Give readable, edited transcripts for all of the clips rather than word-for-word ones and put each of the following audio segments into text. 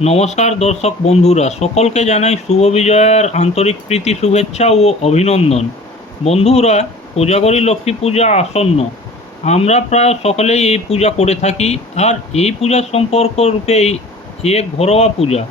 নমস্কার দর্শক বন্ধুরা, সকলকে জানাই শুভ বিজয়ার আন্তরিক প্রীতি, শুভেচ্ছা ও অভিনন্দন। বন্ধুরা, কোজাগরী লক্ষ্মী পূজা আসন্ন। আমরা প্রায় সকলেই এই পূজা করে থাকি। আর এই পূজার সম্পর্ক রূপেই এক ঘরোয়া পূজা,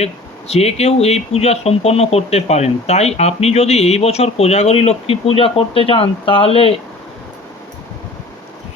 এক যে কেউ এই পূজা সম্পন্ন করতে পারেন। তাই আপনি যদি এই বছর কোজাগরী লক্ষ্মী পূজা করতে চান, তাহলে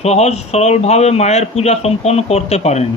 সহজ সরলভাবে মায়ের পূজা সম্পন্ন করতে পারেন।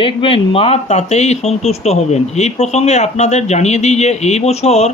দেখবেন মা তাতেই সন্তুষ্ট হবেন। এই প্রসঙ্গে আপনাদের জানিয়ে দিই যে এই বছর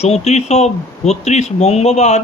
3432 বঙ্গবাদ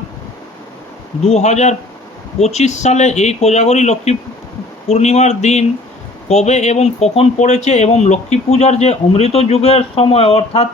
2025 সালে এই কোজাগরী লক্ষ্মী পূর্ণিমার দিন কবে এবং কখন পড়েছে, এবং লক্ষ্মী পূজার যে অমৃত যুগের সময় অর্থাৎ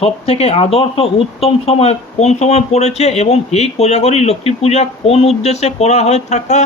সবথেকে আদর্শ উত্তম সময় কোন সময় পড়েছে, এবং এই কোজাগরী লক্ষ্মী পূজা কোন উদ্দেশ্যে করা হয়ে থাকা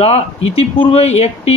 তা ইতিপূর্বেই একটি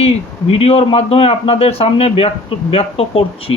ভিডিওর মাধ্যমে আপনাদের সামনে ব্যক্ত করছি।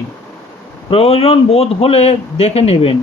প্রয়োজন বোধ হলে দেখে নেবেন।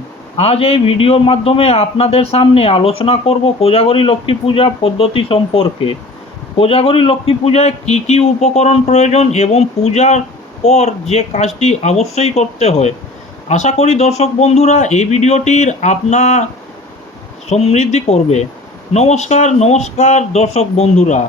আজ এই ভিডিওর মাধ্যমে আপনাদের সামনে আলোচনা করব কোজাগরী লক্ষ্মী পূজা পদ্ধতি সম্পর্কে। কোজাগরী লক্ষ্মী পূজায় কী কী উপকরণ প্রয়োজন এবং পূজার পর যে কাজটি অবশ্যই করতে হয়। আশা করি দর্শক বন্ধুরা এই ভিডিওটির আপনার সমৃদ্ধি করবে। নমস্কার দর্শক বন্ধুরা।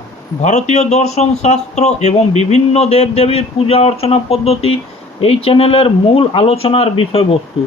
ভারতীয় দর্শন শাস্ত্র এবং বিভিন্ন দেবদেবীর পূজা অর্চনা পদ্ধতি এই চ্যানেলের মূল আলোচনার বিষয়বস্তু।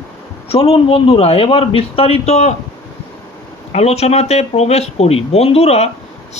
চলুন বন্ধুরা, এবার বিস্তারিত আলোচনাতে প্রবেশ করি। বন্ধুরা,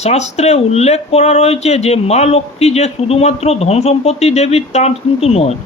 শাস্ত্রে উল্লেখ করা রয়েছে যে মা লক্ষ্মী যে শুধুমাত্র ধন সম্পত্তি দেবী তা কিন্তু নয়।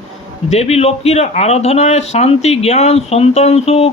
দেবী লক্ষ্মীর আরাধনায় শান্তি, জ্ঞান, সন্তান সুখ,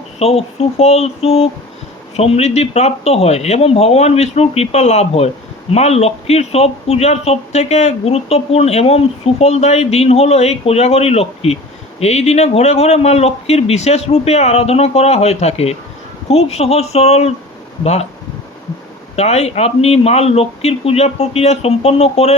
সুফল সুখ, সমৃদ্ধি প্রাপ্ত হয় এবং ভগবান বিষ্ণুর কৃপা লাভ হয়। মা লক্ষ্মীর সব পূজার সবথেকে গুরুত্বপূর্ণ এবং সুফলদায়ী দিন হলো এই কোজাগরী লক্ষ্মী। এই দিনে ঘরে ঘরে মা লক্ষ্মীর বিশেষ রূপে আরাধনা করা হয়ে থাকে। খুব সহজ সরল তাই আপনি মা লক্ষ্মীর পূজা প্রক্রিয়া সম্পন্ন করে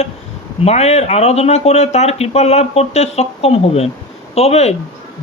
মায়ের আরাধনা করে তার কৃপা লাভ করতে সক্ষম হবেন। তবে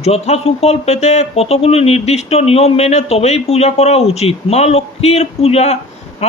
যথা সুফল পেতে কতগুলি নির্দিষ্ট নিয়ম মেনে তবেই পূজা করা উচিত। মা লক্ষ্মীর পূজা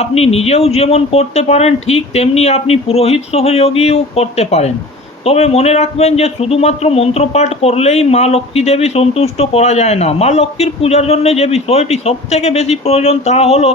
আপনি নিজেও যেমন করতে পারেন, ঠিক তেমনি আপনি পুরোহিত সহযোগীও করতে পারেন। তবে মনে রাখবেন যে শুধুমাত্র মন্ত্রপাঠ করলেই মা লক্ষ্মী দেবী সন্তুষ্ট করা যায় না। মা লক্ষ্মীর পূজার জন্য যে বিষয়টি সবথেকে বেশি প্রয়োজন তা হলো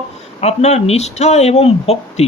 আপনার নিষ্ঠা এবং ভক্তি।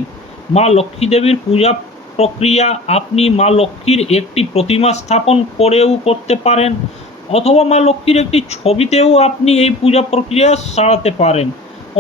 মা লক্ষ্মী দেবীর পূজা প্রক্রিয়া আপনি মা লক্ষ্মীর একটি প্রতিমা স্থাপন করেও করতে পারেন, অথবা মা লক্ষ্মীর একটি ছবিতেও আপনি এই পূজা প্রক্রিয়া সারাতে পারেন,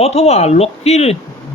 অথবা লক্ষ্মীর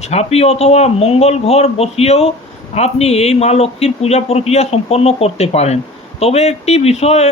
ঝাঁপি অথবা মঙ্গল ঘর বসিয়েও আপনি এই মা লক্ষ্মীর পূজা প্রক্রিয়া সম্পন্ন করতে পারেন। তবে একটি বিষয়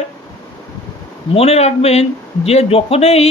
মনে রাখবেন যে যখনই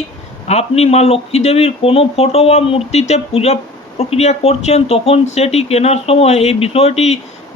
আপনি মা লক্ষ্মী দেবীর কোনো ফটো বা মূর্তিতে পূজা প্রক্রিয়া করছেন, তখন সেটি কেনার সময় এই বিষয়টি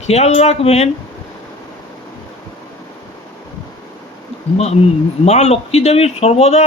খেয়াল রাখবেন, মা লক্ষ্মী দেবীর সর্বদা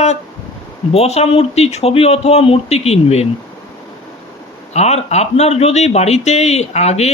বসা মূর্তি, ছবি অথবা মূর্তি কিনবেন। আর আপনার যদি বাড়িতেই আগে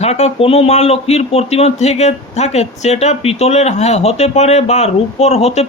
থাকা কোনো মা লক্ষ্মীর প্রতিমা থেকে থাকে, সেটা পিতলের হতে পারে বা রূপোর হতে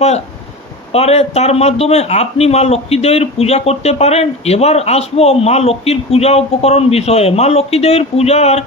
পারে, তার মাধ্যমে আপনি মা লক্ষ্মী দেবীর পূজা করতে পারেন। এবার আসবো মা লক্ষ্মীর পূজা উপকরণ বিষয়ে। মা লক্ষ্মী দেবীর পূজার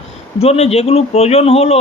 জন্য যেগুলো প্রয়োজন হলো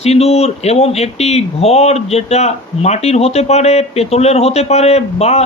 সিঁদুর এবং একটি ঘর, যেটা মাটির হতে পারে, পেতলের হতে পারে বা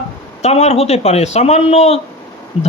তামার হতে পারে, সামান্য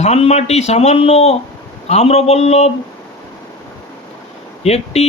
ধান মাটি, সামান্য আম্রপল্লব, একটি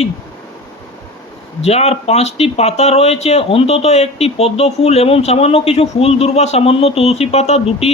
যার 5টি পাতা রয়েছে, অন্তত একটি পদ্ম ফুল এবং সামান্য কিছু ফুল দুর্বা, সামান্য তুলসী পাতা 2টি।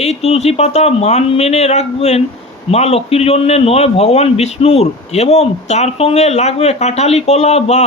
এই তুলসী পাতা মান মেনে রাখবেন মা লক্ষ্মীর জন্যে নয়, ভগবান বিষ্ণুর। এবং তার সঙ্গে লাগবে কাঁঠালি কলা বা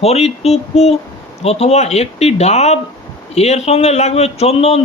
হরিতুকু অথবা একটি ডাব। এর সঙ্গে লাগবে চন্দন,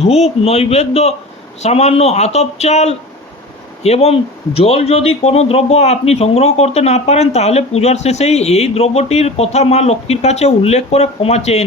ধূপ, নৈবেদ্য, সামান্য আতপ চাল এবং জল। যদি কোনো দ্রব্য আপনি সংগ্রহ করতে না পারেন, তাহলে পূজার শেষেই এই দ্রব্যটির কথা মা লক্ষ্মীর কাছে উল্লেখ করে ক্ষমা চেয়ে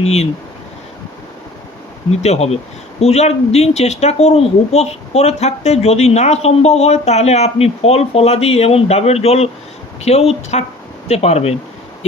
নিতে হবে। পূজার দিন চেষ্টা করুন উপোস করে থাকতে। যদি না সম্ভব হয়, তাহলে আপনি ফল, ফলাদি এবং ডাবের জল খেয়েও থাকতে পারবেন।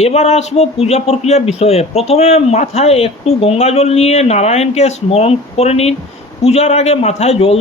এবার আসবো পূজা প্রক্রিয়া বিষয়ে। প্রথমে মাথায় একটু গঙ্গা জল নিয়ে নারায়ণকে স্মরণ করে নিন। পূজার আগে মাথায় জল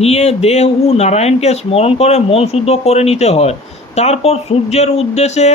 নিয়ে দেহ ও নারায়ণকে স্মরণ করে মন শুদ্ধ করে নিতে হয়। তারপর সূর্যের উদ্দেশ্যে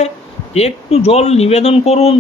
একটু জল নিবেদন করুন।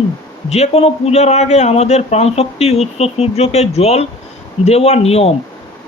যে কোনো পূজার আগে আমাদের প্রাণশক্তি উৎস সূর্যকে জল দেওয়া নিয়ম।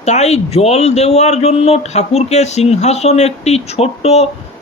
তাই জল দেওয়ার জন্য ঠাকুরকে সিংহাসন একটি ছোট্ট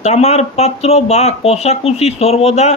তামার পাত্র বা কষাকুষি সর্বদা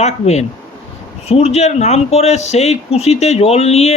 রাখবেন। সূর্যের নাম করে সেই কুশিতে জল নিয়ে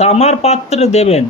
তামার পাত্রে দেবেন।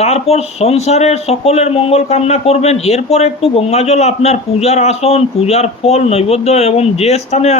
তারপর সংসারের সকলের মঙ্গল কামনা করবেন। এরপর একটু গঙ্গাজল আপনার পূজার আসন, পূজার ফল, নৈবেদ্য এবং যে স্থানে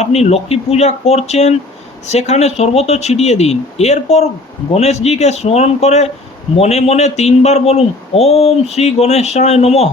আপনি লক্ষ্মী পূজা করছেন সেখানে সর্বত্র ছিটিয়ে দিন। এরপর গণেশজিকে স্মরণ করে মনে মনে 3 বার বলুন ওম শ্রী গণেশায় নমঃ।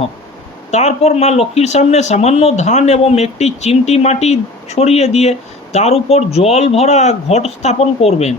তারপর মা লক্ষ্মীর সামনে সামান্য ধান এবং একটি চিমটি মাটি ছড়িয়ে দিয়ে তার উপর জল ভরা ঘট স্থাপন করবেন।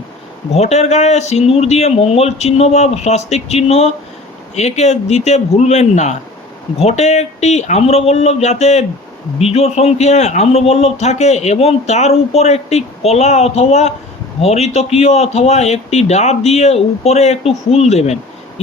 ঘটের গায়ে সিঁদুর দিয়ে মঙ্গল চিহ্ন বা স্বাস্তিক চিহ্ন এঁকে দিতে ভুলবেন না। ঘটে একটি আম্রবল্লভ, যাতে বিজোড় সংখ্যায় আম্রবল্লভ থাকে, এবং তার উপর একটি কলা অথবা হরিতকীয় অথবা একটি ডাব দিয়ে উপরে একটু ফুল দেবেন।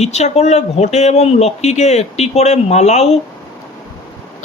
ইচ্ছা করলে ঘটে এবং লক্ষ্মীকে একটি করে মালাও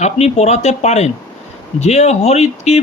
আপনি পরাতে পারেন। যে হরিতকি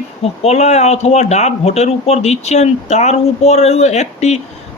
কলা অথবা ডাব ঘটের উপর দিচ্ছেন তার উপরেও একটি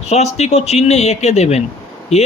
স্বাস্তিক চিহ্ন এঁকে দেবেন।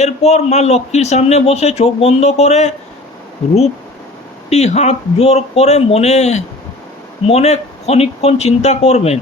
এরপর মা লক্ষ্মীর সামনে বসে চোখ বন্ধ করে রূপটি হাত জোর করে মনে মনে ক্ষণিকক্ষণ চিন্তা করবেন।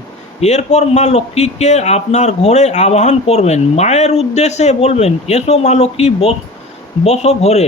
এরপর মা লক্ষ্মীকে আপনার ঘরে আবাহন করবেন। মায়ের উদ্দেশ্যে বলবেন, এসো মা লক্ষ্মী, বসো ঘরে।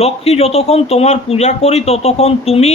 লক্ষ্মী, যতক্ষণ তোমার পূজা করি ততক্ষণ তুমি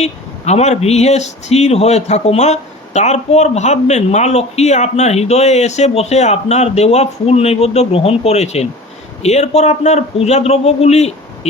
আমার গৃহে স্থির হয়ে থাকো মা। তারপর ভাববেন মা লক্ষ্মী আপনার হৃদয়ে এসে বসে আপনার দেওয়া ফুল নৈবেদ্য গ্রহণ করেছেন। এরপর আপনার পূজা দ্রব্যগুলি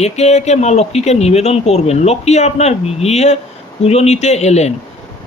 একে একে মা লক্ষ্মীকে নিবেদন করবেন। লক্ষ্মী আপনার গৃহে পুজো নিতে এলেন,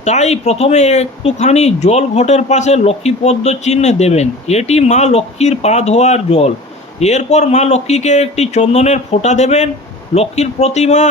তাই প্রথমে একটুখানি জল ঘটের পাশে লক্ষ্মী পদ্ম চিহ্নে দেবেন। এটি মা লক্ষ্মীর পা ধোয়ার জল। এরপর মা লক্ষ্মীকে একটি চন্দনের ফোঁটা দেবেন। লক্ষ্মীর প্রতিমা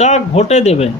তা ঘটে দেবেন।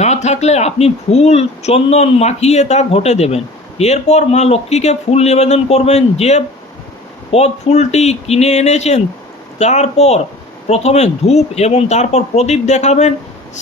না থাকলে আপনি ফুল চন্দন মাখিয়ে তা ঘটে দেবেন। এরপর মা লক্ষ্মীকে ফুল নিবেদন করবেন। যে পদ ফুলটি কিনে এনেছেন তারপর প্রথমে ধূপ এবং তারপর প্রদীপ দেখাবেন,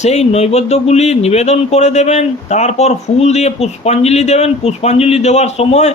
সেই নৈবেদ্যগুলি নিবেদন করে দেবেন। তারপর ফুল দিয়ে পুষ্পাঞ্জলি দেবেন। পুষ্পাঞ্জলি দেওয়ার সময়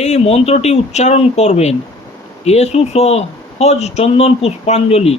এই মন্ত্রটি উচ্চারণ করবেন, এসু সহজ চন্দন পুষ্পাঞ্জলি,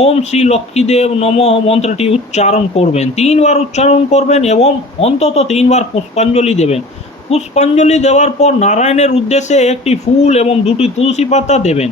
ওম শ্রী লক্ষ্মীদেব নমঃ মন্ত্রটি উচ্চারণ করবেন। 3 বার উচ্চারণ করবেন এবং অন্তত 3 বার পুষ্পাঞ্জলি দেবেন। পুষ্পাঞ্জলি দেওয়ার পর নারায়ণের উদ্দেশ্যে একটি ফুল এবং 2টি তুলসী পাতা দেবেন।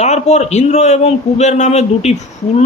তারপর ইন্দ্র এবং কুবের নামে 2টি ফুল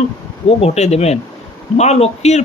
ও ঘটে দেবেন। মা লক্ষ্মীর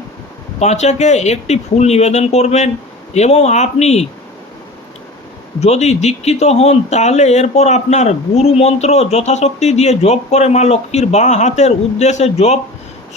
পাঁচাকে একটি ফুল নিবেদন করবেন। এবং আপনি যদি দীক্ষিত হন তাহলে এরপর আপনার গুরু মন্ত্র যথাশক্তি দিয়ে জপ করে মা লক্ষ্মীর বাঁ হাতের উদ্দেশ্যে জপ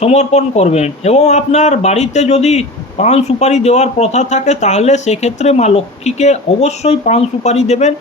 সমর্পণ করবেন। এবং আপনার বাড়িতে যদি পান সুপারি দেওয়ার প্রথা থাকে তাহলে সেক্ষেত্রে মা লক্ষ্মীকে অবশ্যই পান সুপারি দেবেন।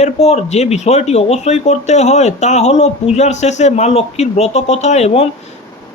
এরপর যে বিষয়টি অবশ্যই করতে হয় তা হলো পূজার শেষে মা লক্ষ্মীর ব্রতকথা এবং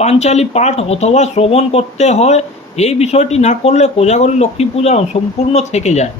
পাঞ্চালী পাঠ অথবা শ্রবণ করতে হয়। এই বিষয়টি না করলে কোজাগরী লক্ষ্মী পূজা সম্পূর্ণ থেকে যায়।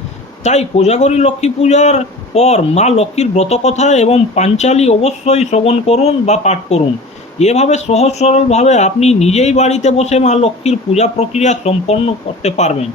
তাই কোজাগরী লক্ষ্মী পূজার পর মা লক্ষ্মীর ব্রতকথা এবং পাঞ্চালী অবশ্যই শ্রবণ করুন বা পাঠ করুন। এভাবে সহজ সরলভাবে আপনি নিজেই বাড়িতে বসে মা লক্ষ্মীর পূজা প্রক্রিয়া সম্পন্ন করতে পারবেন।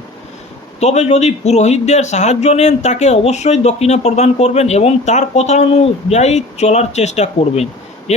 তবে যদি পুরোহিতদের সাহায্য নেন তাকে অবশ্যই দক্ষিণা প্রদান করবেন এবং তার কথা অনুযায়ী চলার চেষ্টা করবেন।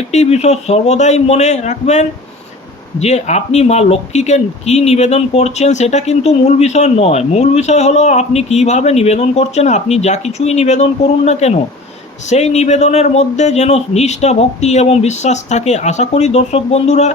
একটি বিষয় সর্বদাই মনে রাখবেন যে আপনি মা লক্ষ্মীকে কী নিবেদন করছেন সেটা কিন্তু মূল বিষয় নয়। মূল বিষয় হলো আপনি কীভাবে নিবেদন করছেন। আপনি যা কিছুই নিবেদন করুন না কেন সেই নিবেদনের মধ্যে যেন নিষ্ঠা, ভক্তি এবং বিশ্বাস থাকে। আশা করি দর্শক বন্ধুরা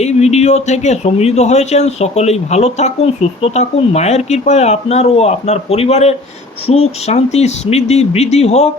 এই ভিডিও থেকে সমৃদ্ধ হয়েছেন। সকলেই ভালো থাকুন, সুস্থ থাকুন। মায়ের কৃপায় আপনার ও আপনার পরিবারের সুখ, শান্তি, সমৃদ্ধি, বৃদ্ধি হোক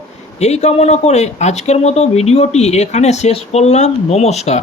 এই কামনা করে আজকের মতো ভিডিওটি এখানে শেষ করলাম। নমস্কার।